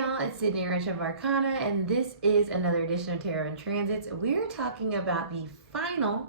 y'all, it's Cidnee of Arcana, and this is another edition of Tarot and Transits. We're talking about the final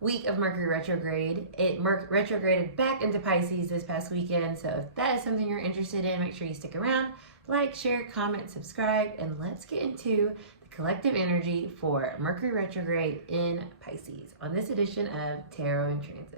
week of Mercury Retrograde. It retrograded back into Pisces this past weekend, so if that is something you're interested in, make sure you stick around, like, share, comment, subscribe, and let's get into the collective energy for Mercury Retrograde in Pisces on this edition of Tarot and Transits.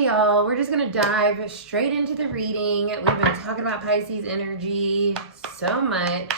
Y'all, we're just gonna dive straight into the reading. We've been talking about Pisces energy so much,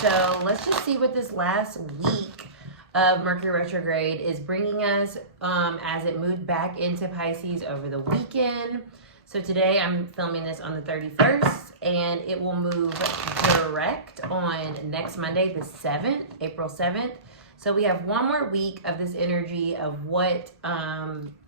so let's just see what this last week of Mercury retrograde is bringing us as it moved back into Pisces over the weekend. So today I'm filming this on the 31st, and it will move direct on next Monday, the 7th, April 7th. So we have one more week of this energy of what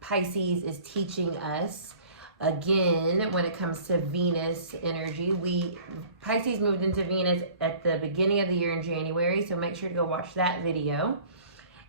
Pisces is teaching us. Again, when it comes to Venus energy, Pisces moved into Venus at the beginning of the year in January. So make sure to go watch that video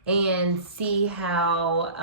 and see how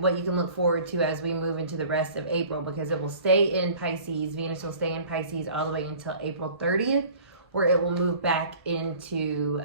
what you can look forward to as we move into the rest of April, because it will stay in Pisces. Venus will stay in Pisces all the way until April 30th, where it will move back into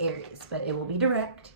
Aries, but it will be direct.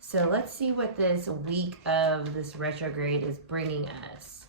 So let's see what this week of this retrograde is bringing us.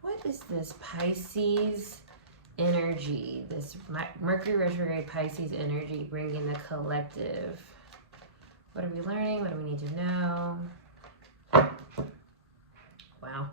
What is this Pisces energy, this Mercury retrograde Pisces energy bringing the collective? What are we learning? What do we need to know? Wow.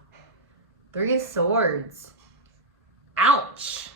3 of Swords. Ouch.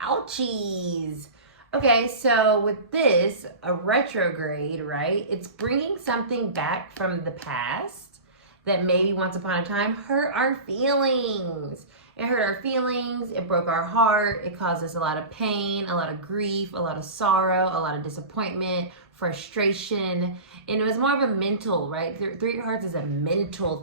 Ouchies. Okay, so with this, a retrograde, right? It's bringing something back from the past that maybe once upon a time hurt our feelings. It hurt our feelings, it broke our heart, it caused us a lot of pain, a lot of grief, a lot of sorrow, a lot of disappointment, frustration, and it was more of a mental, right? Three of Hearts is a mental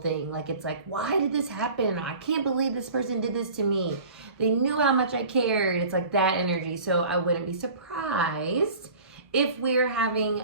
thing. Like, it's like, why did this happen? I can't believe this person did this to me. They knew how much I cared. It's like that energy. So I wouldn't be surprised if we're having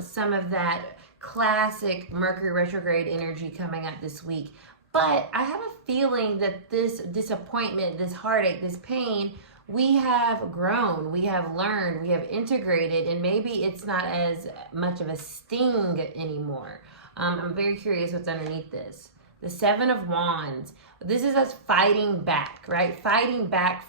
some of that classic Mercury retrograde energy coming up this week. But I have a feeling that this disappointment, this heartache, this pain, we have grown, we have learned, we have integrated, and maybe it's not as much of a sting anymore. I'm very curious what's underneath this. The 7 of Wands. This is us fighting back, right? Fighting back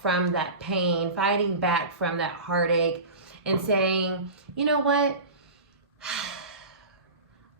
from that pain, fighting back from that heartache, and saying, you know what?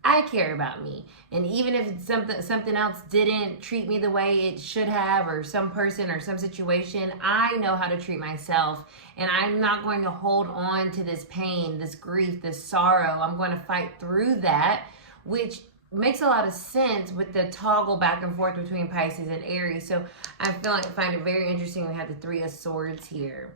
I care about me. And even if something else didn't treat me the way it should have, or some person or some situation, I know how to treat myself. And I'm not going to hold on to this pain, this grief, this sorrow. I'm going to fight through that, which makes a lot of sense with the toggle back and forth between Pisces and Aries. So I find it very interesting. We have the 3 of Swords here.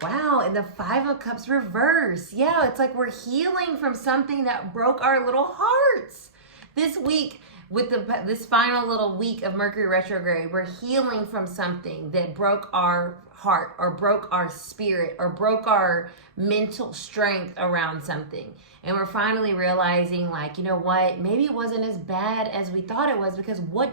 Wow, and the 5 of Cups reverse. Yeah, it's like we're healing from something that broke our little hearts. This week, with this final little week of Mercury retrograde, we're healing from something that broke our heart, or broke our spirit, or broke our mental strength around something. And we're finally realizing, like, you know what? Maybe it wasn't as bad as we thought it was, because what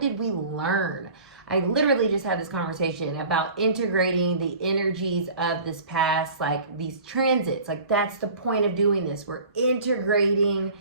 did we learn? I literally just had this conversation about integrating the energies of this past, like these transits. Like, that's the point of doing this. We're integrating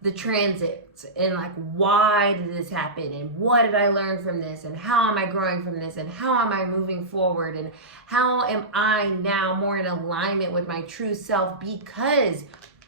the transits, and like, why did this happen? And what did I learn from this? And how am I growing from this? And how am I moving forward? And how am I now more in alignment with my true self, because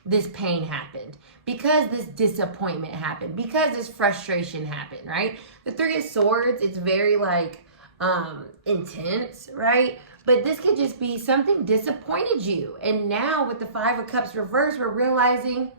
this pain happened, because this disappointment happened, because this frustration happened, right? The 3 of Swords, it's very like intense, right? But this could just be something disappointed you. And now with the 5 of Cups reverse, we're realizing,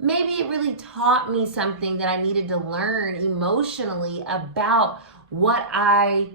maybe it really taught me something that I needed to learn emotionally about what I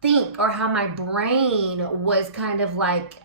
think, or how my brain was kind of like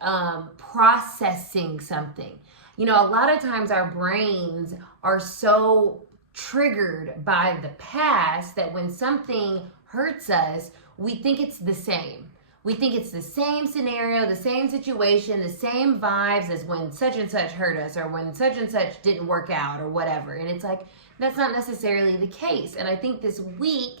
processing something. You know, a lot of times our brains are so triggered by the past that when something hurts us, we think it's the same. we think it's the same scenario, the same situation, the same vibes as when such and such hurt us or when such and such didn't work out or whatever. And it's like, that's not necessarily the case. And I think this week,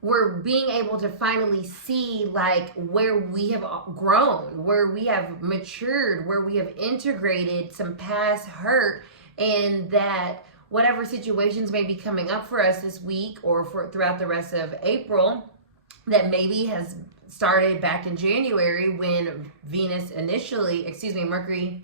we're being able to finally see like where we have grown, where we have matured, where we have integrated some past hurt, and that whatever situations may be coming up for us this week or for throughout the rest of April, that maybe has started back in January when Mercury,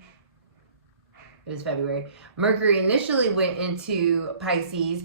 it was February, Mercury initially went into Pisces.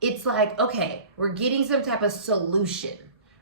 It's like, okay, we're getting some type of solution,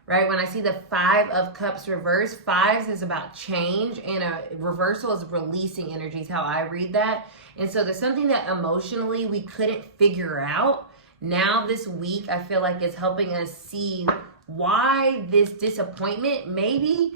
right? When I see the 5 of Cups reverse, 5s is about change, and a reversal is releasing energy is how I read that. And so there's something that emotionally we couldn't figure out. Now this week, I feel like it's helping us see why this disappointment maybe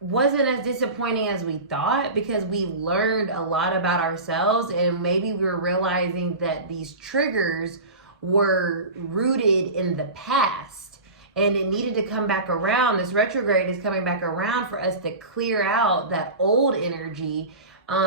wasn't as disappointing as we thought, because we learned a lot about ourselves, and maybe we were realizing that these triggers were rooted in the past and it needed to come back around. This retrograde is coming back around for us to clear out that old energy,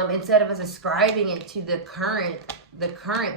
instead of us ascribing it to the current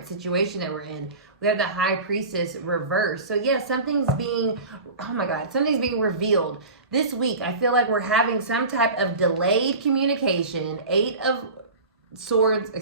situation that we're in. We have the High Priestess reverse. So yeah, something's being revealed. This week, I feel like we're having some type of delayed communication. 8 of Swords, I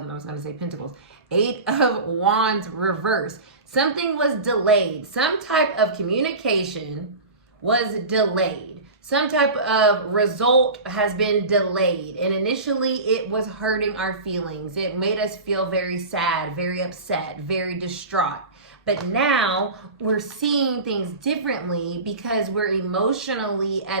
was going to say Pentacles. 8 of Wands reverse. Something was delayed. Some type of communication was delayed. Some type of result has been delayed. And initially it was hurting our feelings. It made us feel very sad, very upset, very distraught. But now we're seeing things differently because we're emotionally at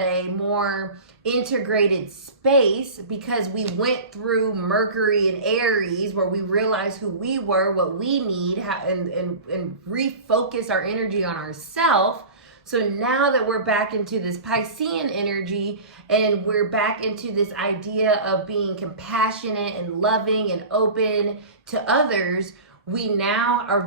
a more integrated space, because we went through Mercury and Aries where we realized who we were, what we need, and refocus our energy on ourselves. So now that we're back into this Piscean energy and we're back into this idea of being compassionate and loving and open to others, we now are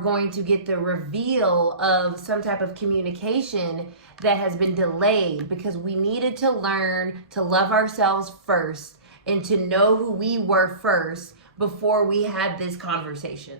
going to get the reveal of some type of communication that has been delayed, because we needed to learn to love ourselves first and to know who we were first before we had this conversation.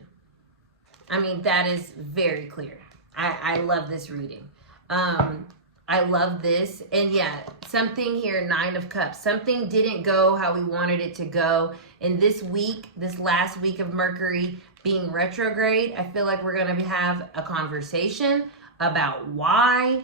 I mean, that is very clear. I love this reading. I love this. And yeah, something here, 9 of Cups, something didn't go how we wanted it to go. And this week, this last week of Mercury being retrograde, I feel like we're going to have a conversation about why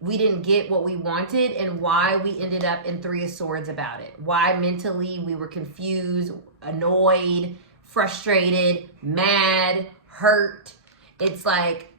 we didn't get what we wanted and why we ended up in 3 of Swords about it. Why mentally we were confused, annoyed, frustrated, mad, hurt. It's like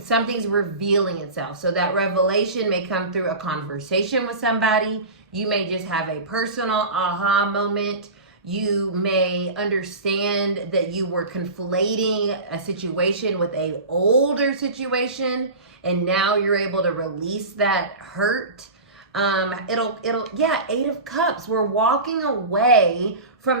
something's revealing itself. So that revelation may come through a conversation with somebody. You may just have a personal aha moment. You may understand that you were conflating a situation with an older situation, and now you're able to release that hurt. 8 of Cups. We're walking away from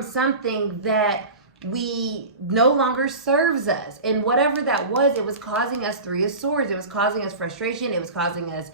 something that we no longer serves us. And whatever that was, it was causing us 3 of Swords. It was causing us frustration. It was causing us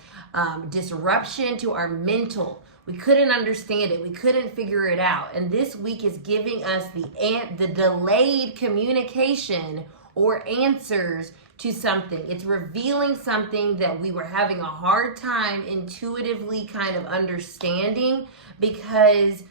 disruption to our mental. We couldn't understand it. We couldn't figure it out. And this week is giving us the delayed communication or answers to something. It's revealing something that we were having a hard time intuitively kind of understanding, because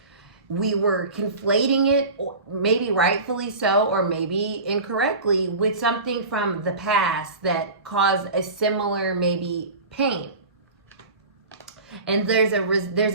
we were conflating it, maybe rightfully so, or maybe incorrectly, with something from the past that caused a similar maybe pain. And there's a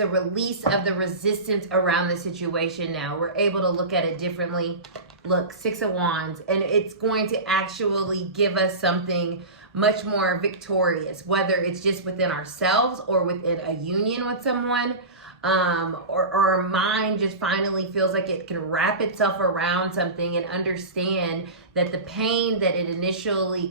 release of the resistance around the situation now. We're able to look at it differently. Look, 6 of Wands, and it's going to actually give us something much more victorious, whether it's just within ourselves or within a union with someone. Or our mind just finally feels like it can wrap itself around something and understand that the pain that it initially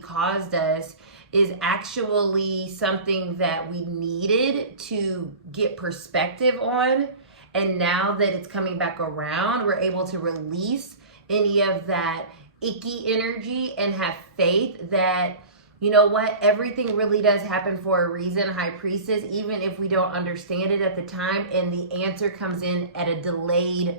caused us is actually something that we needed to get perspective on. And now that it's coming back around, we're able to release any of that icky energy and have faith that you know what? Everything really does happen for a reason, High Priestess, even if we don't understand it at the time, and the answer comes in at a delayed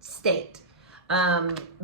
state.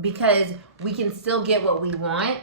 Because we can still get what we want.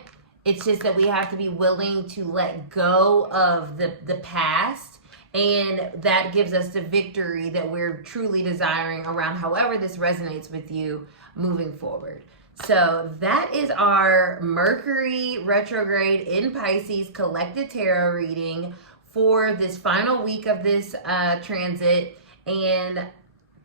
It's just that we have to be willing to let go of the past, and that gives us the victory that we're truly desiring around however this resonates with you moving forward. So that is our Mercury retrograde in Pisces collective tarot reading for this final week of this transit. And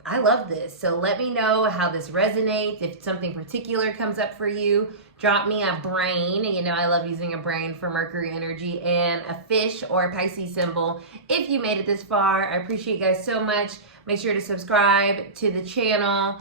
I love this. So let me know how this resonates. If something particular comes up for you, drop me a brain. You know, I love using a brain for Mercury energy, and a fish or a Pisces symbol. If you made it this far, I appreciate you guys so much. Make sure to subscribe to the channel.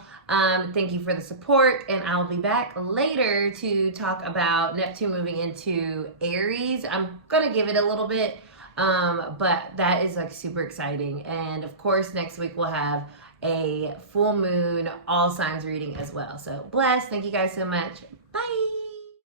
Thank you for the support, and I'll be back later to talk about Neptune moving into Aries. I'm gonna give it a little bit, but that is like super exciting. And of course, next week we'll have a full moon, all signs reading as well. So bless. Thank you guys so much.